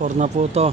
4 na po to.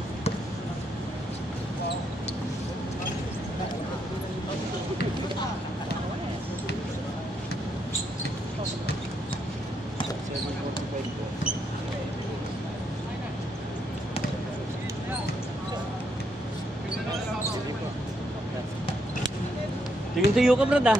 Tingin tuyo ka, brad, ah.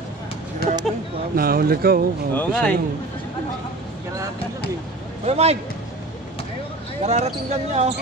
Nahuli ka, oh. Oo nga, eh. Oy, Mike! Kararating lang niya, oh.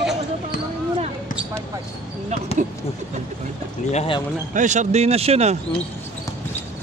Niyahaya mo na. Ay, sardinas yun, ah.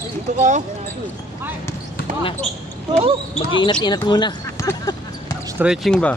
Dito ka, oh. Na. Mag-iinat-inat muna. Stretching ba?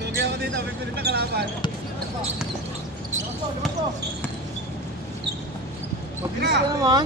Lugay ako dito, may pilit na kalaban. Mabilis ka naman.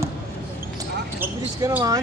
Mabilis ka naman.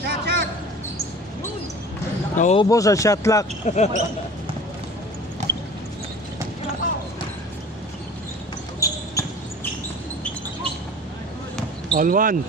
Shot! Naubos ang shot lock. All one.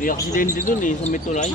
Di aksidente dun, eh, sa may tulay.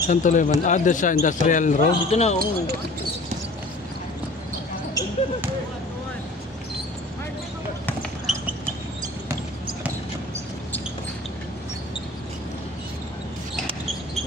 Saan tuloy man? Ah, doon sa industrial road. Dito na, oo.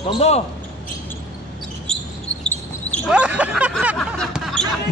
Bambo!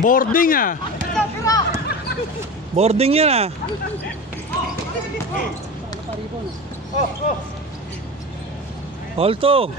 Boarding, ah. Boarding yan, ah. Alto,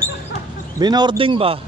binording ba?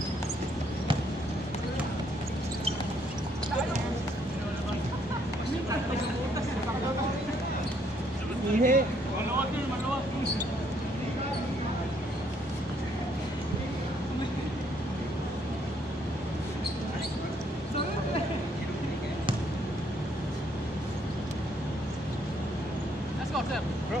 Bro,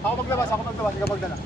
ako maglabas, ikaw magdala.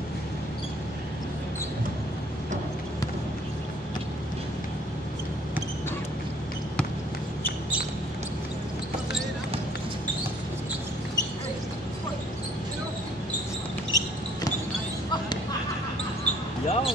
Yaw!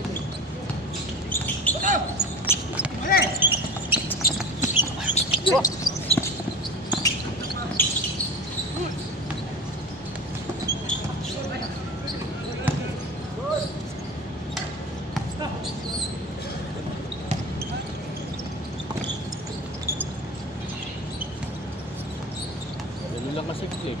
Ano lang kasi clip.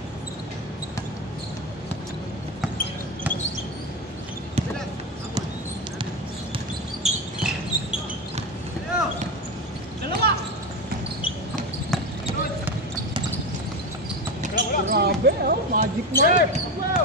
Grabe, oh, magic mo.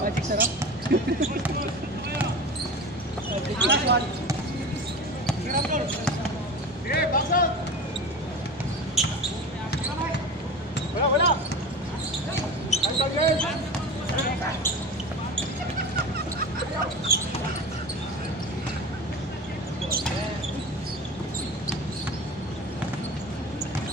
Magic sarap. Sige, baksa. Wala.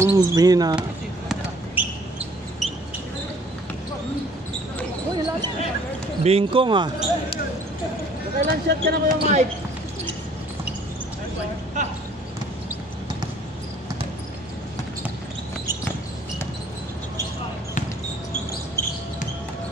Ang bina. Bingkong, ah. Kailan shot ka na Kuya Mike?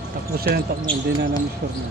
Takbo siya ng takbo, hindi na alam sure na.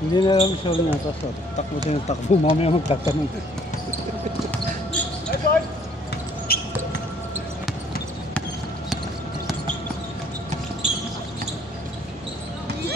Hindi na alam sure na. Tapos takbo siya ng takbo, mamaya magtatanong.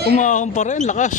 Umahon pa rin, lakas.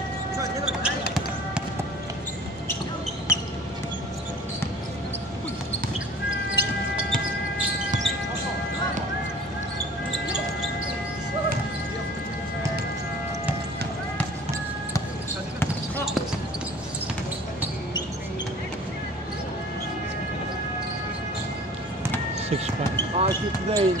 Six pa. Shoot lane.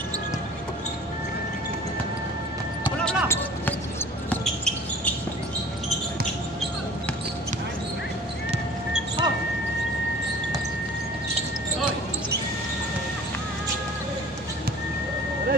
Ano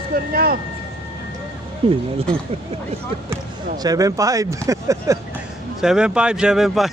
score niyo? 7-5. 7-5.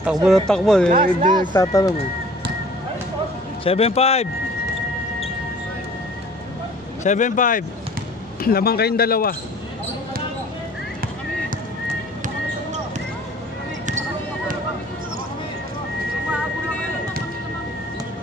Takbo na takbo. Hindi nagtatanong eh. 7-5. 7-5. Lamang kayong dalawa.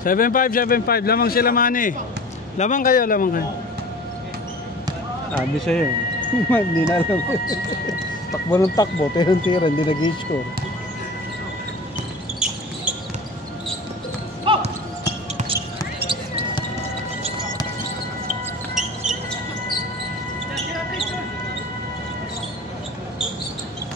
7-5. Lamang sila Manny. Lamang kayo. Sabi sa'yo. Hindi na alam. Takbo ng takbo. Tira-tira. Hindi nag-score.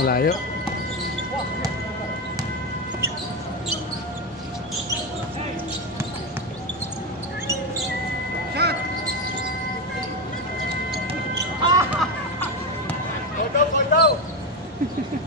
Malayo.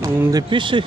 Ang nipis eh.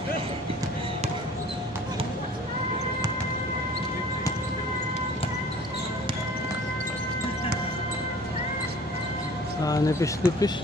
Nipis.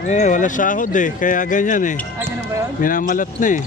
Wala sahod eh, kaya ganyan eh. Ganun ba yun? Minamalat na eh.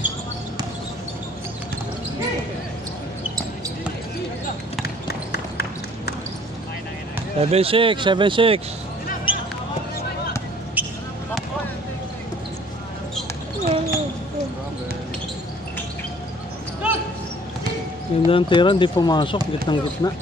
Seven six. Hindi ang tira, hindi pumasok, gitnang-gitna.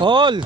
All!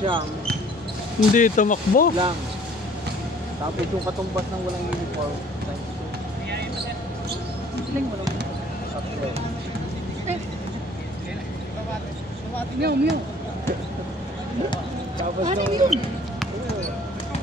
Siyam. Hindi tumakbo. Lang. Tapos yung katumbas ng walang uniform. Lang walang Mew. Tapos ano yun?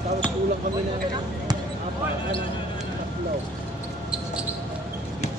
Tapos kulang kami na tatlo.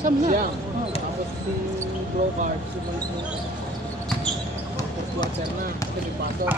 Siyam. Tapos si Brocard, sumalis mo. First quarter na. Kasi may pasok.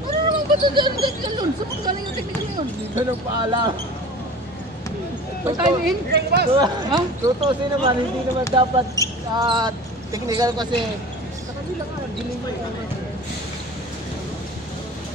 Ano naman ba ito dyan? Ganun. Saan mo galing yung technical na yun? Ganun paalam. Pag-time in? Ha? Tutusin naman, hindi naman dapat technical kasi sa kanila nga, dilimay naman.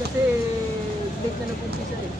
Kasi late na nag-umpisa eh.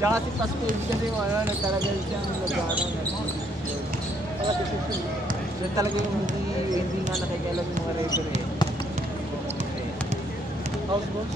Tsaka si Pascal kasi nagtalagal siyang so talaga yung hindi nga nakikialam yung mga referee. House balls?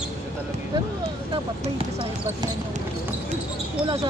So talaga yun. Pero dapat may kasahit ba siya yung wala sa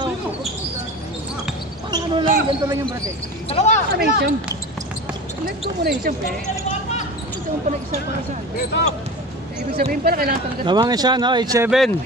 parang ano lang, ganito lang yung bracket. Dalawa! Ano yung siyam? Let go muna yung siyam eh. Ito yung pala isa para saan? Ibig sabihin pala kailangan talaga. Lamang isa, no? 8-7.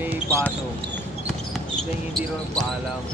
May baso. Kasi hindi rin paalam.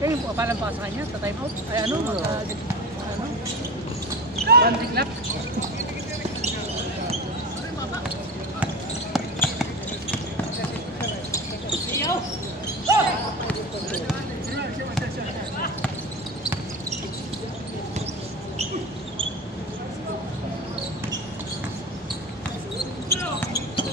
Kaya yung paalam pa sa kanya, sa time out. Ay ano? Banding lap.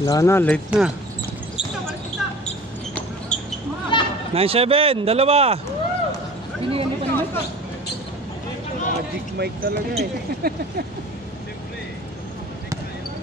Wala na, late na. 9-7, dalawa. Binigyan mo pa naman. Magic mic talaga eh.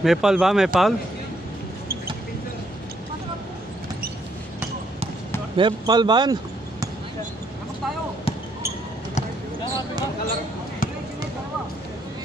May foul ba? May foul? May foul ba?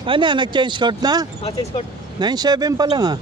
Ano yan? Nag-change court na? Change court. 9-7 pa lang ah.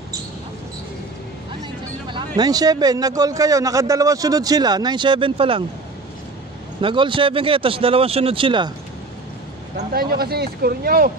9-7, nag-all kayo, nakadalawang sunod sila, 9-7 pa lang. Nag-all 7 kayo, tapos dalawang sunod sila. Tandaan nyo kasi score nyo.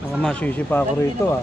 Baka masisi pa ako rito ah.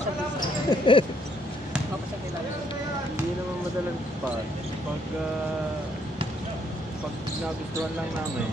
Hindi naman madalang spot. Pag nagustuhan lang namin,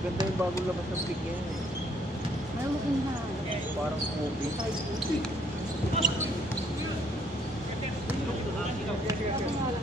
maganda yung bagong labas ng pick yan eh. Parang movie.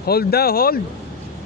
Hold daw, hold.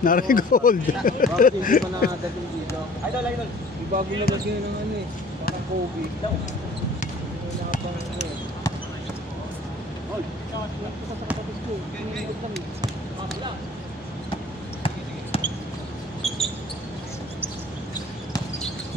Narinig hold. Bakit hindi pa nakadating dito? Idol. Yung bagong labas yun ng ano eh. Parang Kobe. Hindi nakapang ano eh.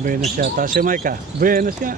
Buenos yata si Mike ah. Buenos nga.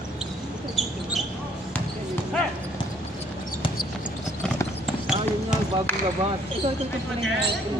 Yun nga, bagong labas.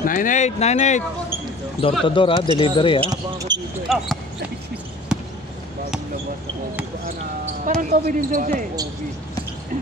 9-8, 9-8. Door to door ah, delivery ah. Habang ako dito eh. Bagong labas na Kobe. Parang Kobe din doon siya eh. Kobe.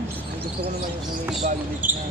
Ang gusto ko naman yung may evaluate na.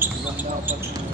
Ibang dapat yung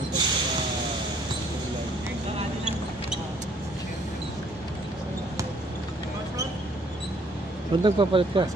Ba't nagpapalit ka?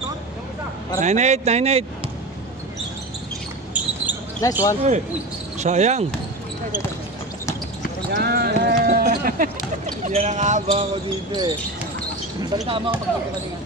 9-8, 9-8. Nice one. Sayang. yan ang haba ko dito eh. Balita mo ako pag kanina.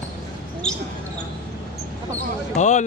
All.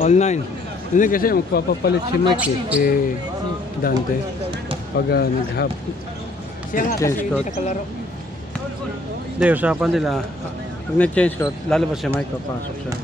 All 9. Hindi kasi magpapapalit si Mike eh. Dante. Pag nag-hub. Siya nga kasi hindi kakalaro. Hindi, usapan nila. Pag nag-change court, lalabas si Mike, papasok siya.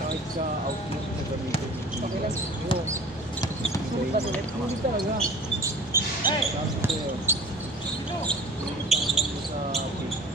Kahit sa outlook na gamitin. Okay lang. Hindi talaga.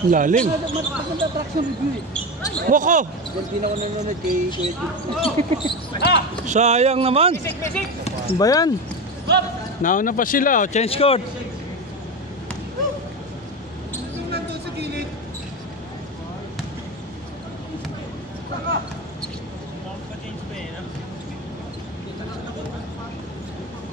Lalim. Maganda traction review eh. Wako! Diyan din ako nanonood kay Sayang naman. Ano ba yan? Nauna pa sila, change court.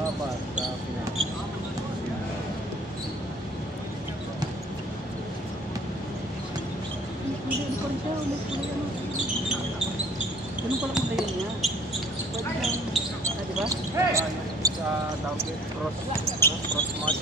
Papa, sa Pinas. Hindi pa rin siya. Ganun pala kung layan niya. Pwede kang, di ba? Sa tawag cross match.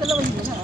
Dalawa yun na.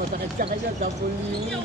Masakit ka kaya, double yun.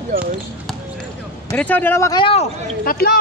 Diretso, dalawa kayo! Tatlo!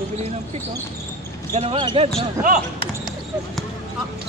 Bumili ng pick oh. Dalawa agad no?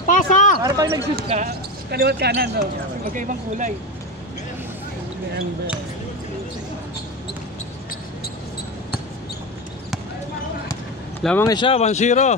Pasa! Para pag nag-shoot ka, kaliwat kanan no? Magkaibang kulay. Lamang isa, 1-0.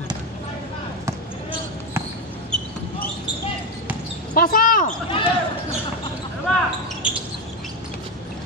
Pasa!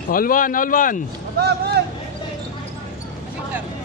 All one, all one.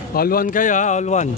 All one kayo ha, all one.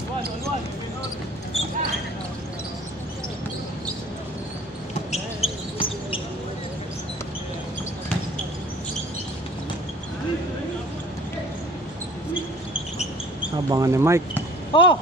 Abangan ni Mike. Oh!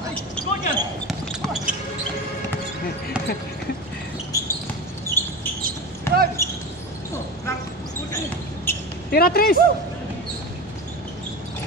Tira Tris!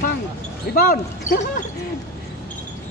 Hang! Rebound!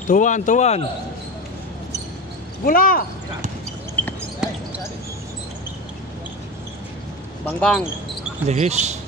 2-1, 2-1. Bola! Bang-bang! Lihis.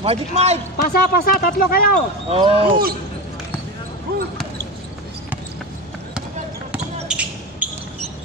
Magic Mike! Pasa, pasa! Tatlo kayo! Oh!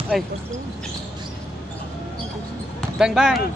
Ay! Bang bang.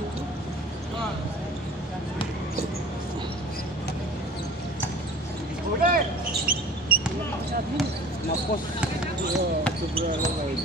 Mapos. Sobrang wide.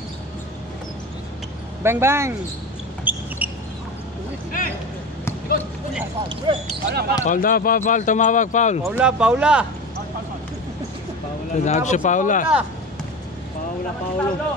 Bang bang. Paul daw, Paul. Tumawag, Paul. Paula. Tinawag si Paula. Paulo.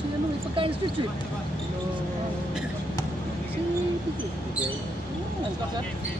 Si ano, ipagkain switch eh. Si Titi.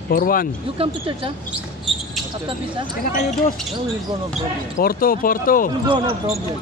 4-1. You come to church, ha? After this, ha? Kaya kayo dos. No, we'll go, no problem. 4-2. We'll go, no problem.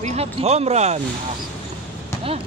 We have the... Home run. Ha?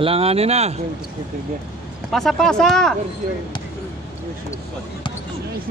Alanganin na. Going to sit again. Pasa! Where's your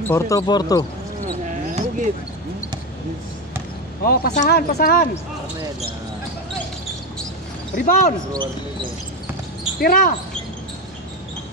4-2. Bugit. Oh, pasahan! Rebound! Tira!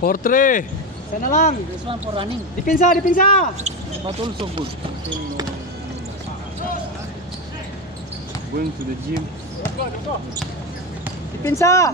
4-3. Sana lang. This one for running. Depensa! But also good. Going to the gym. Depensa!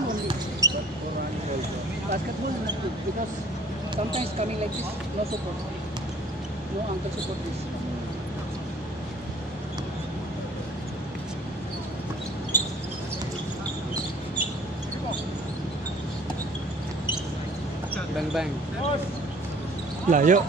Basketball is not good because sometimes coming like this, no support. No ankle support this. Bang bang. Layo.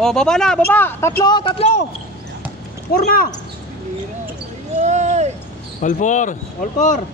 Oh, baba na, baba! Tatlo! Forma! All 4. All four!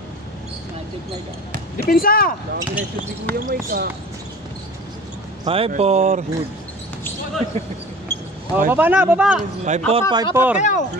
Depensa! Dami na shoot si Kuya Mike ah. 5-4. Oh, baba na, baba! 5-4.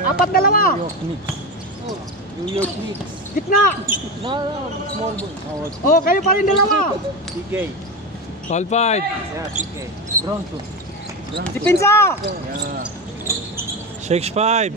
Apat kayo! 4-2! New York Knicks. Gitna! No, small ball. Oh, kayo pa rin dalawa! PK. All 5. Yeah, PK. Bronson. Depensa! Yeah. 6-5.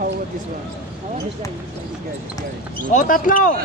How about this one? This guy. Oh, tatlo!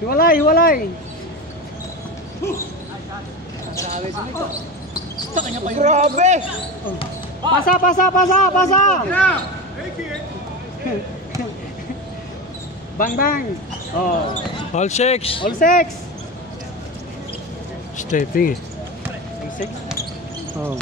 Hiwalay! Grabe! Pasa! Bang! Oh, All 6. all six! Stepping eh. Oh.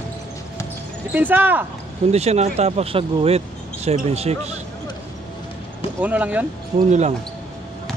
Depensa! Kundi siya nakatapak sa guhit. 7-6. Uno lang yun? Uno lang.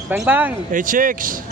Bang! 8-6.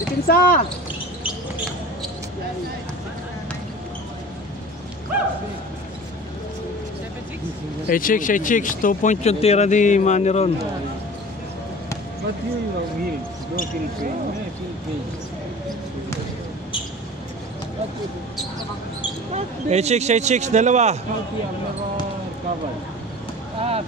Depensa! 8-6. 2 point yung tira ni Manny Ron. But you know, here, don't feel pain. Yeah, feel pain. 8-6. Dalawa. Healthy, I've never recovered.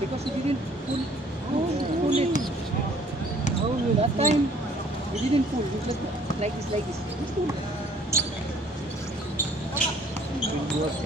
Because he didn't pull it. That time, he didn't pull. He just like this. He pulled.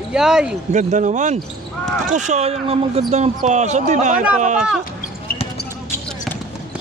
Yay! Ganda naman. Ako sayang naman ganda ng pasa. Di na pasa.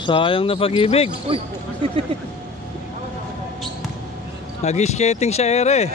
Sayang na pag-ibig. Nag-skating sa ere.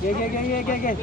Gege.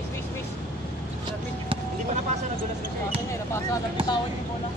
Hindi pa napasa na dulas na siya. Napasa, nagbitawan yung bola.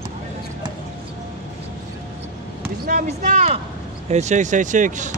Miss na! 8-6.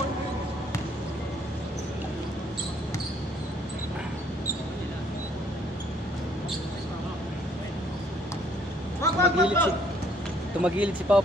Tumagilid si Pau.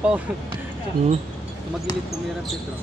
Hmm. Tumagilid, tumira Petro.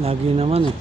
Lagi naman eh.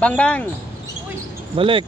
Bang! Balik.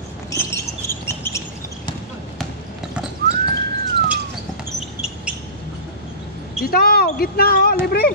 Dito! Gitna oh! Libre!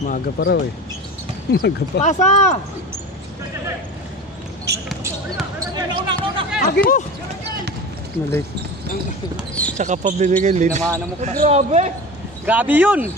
Maga pa raw eh. Maga pa. Pasa! Agis! Na late. Tsaka pa binigay lead. Naman mo pa. Grabe! Grabe yun!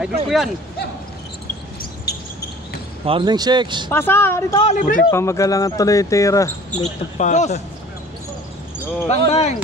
Idol ko yan. Morning 6. Pasa! Dito! Libre! Muntik pa magalangan tuloy tira. Late na pasa. Bang bang!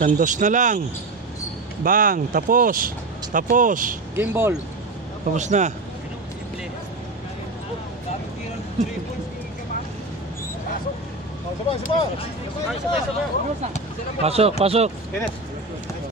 Sandos na lang. Bang. Tapos. Tapos. Game ball. Tapos na. Pasok, pasok.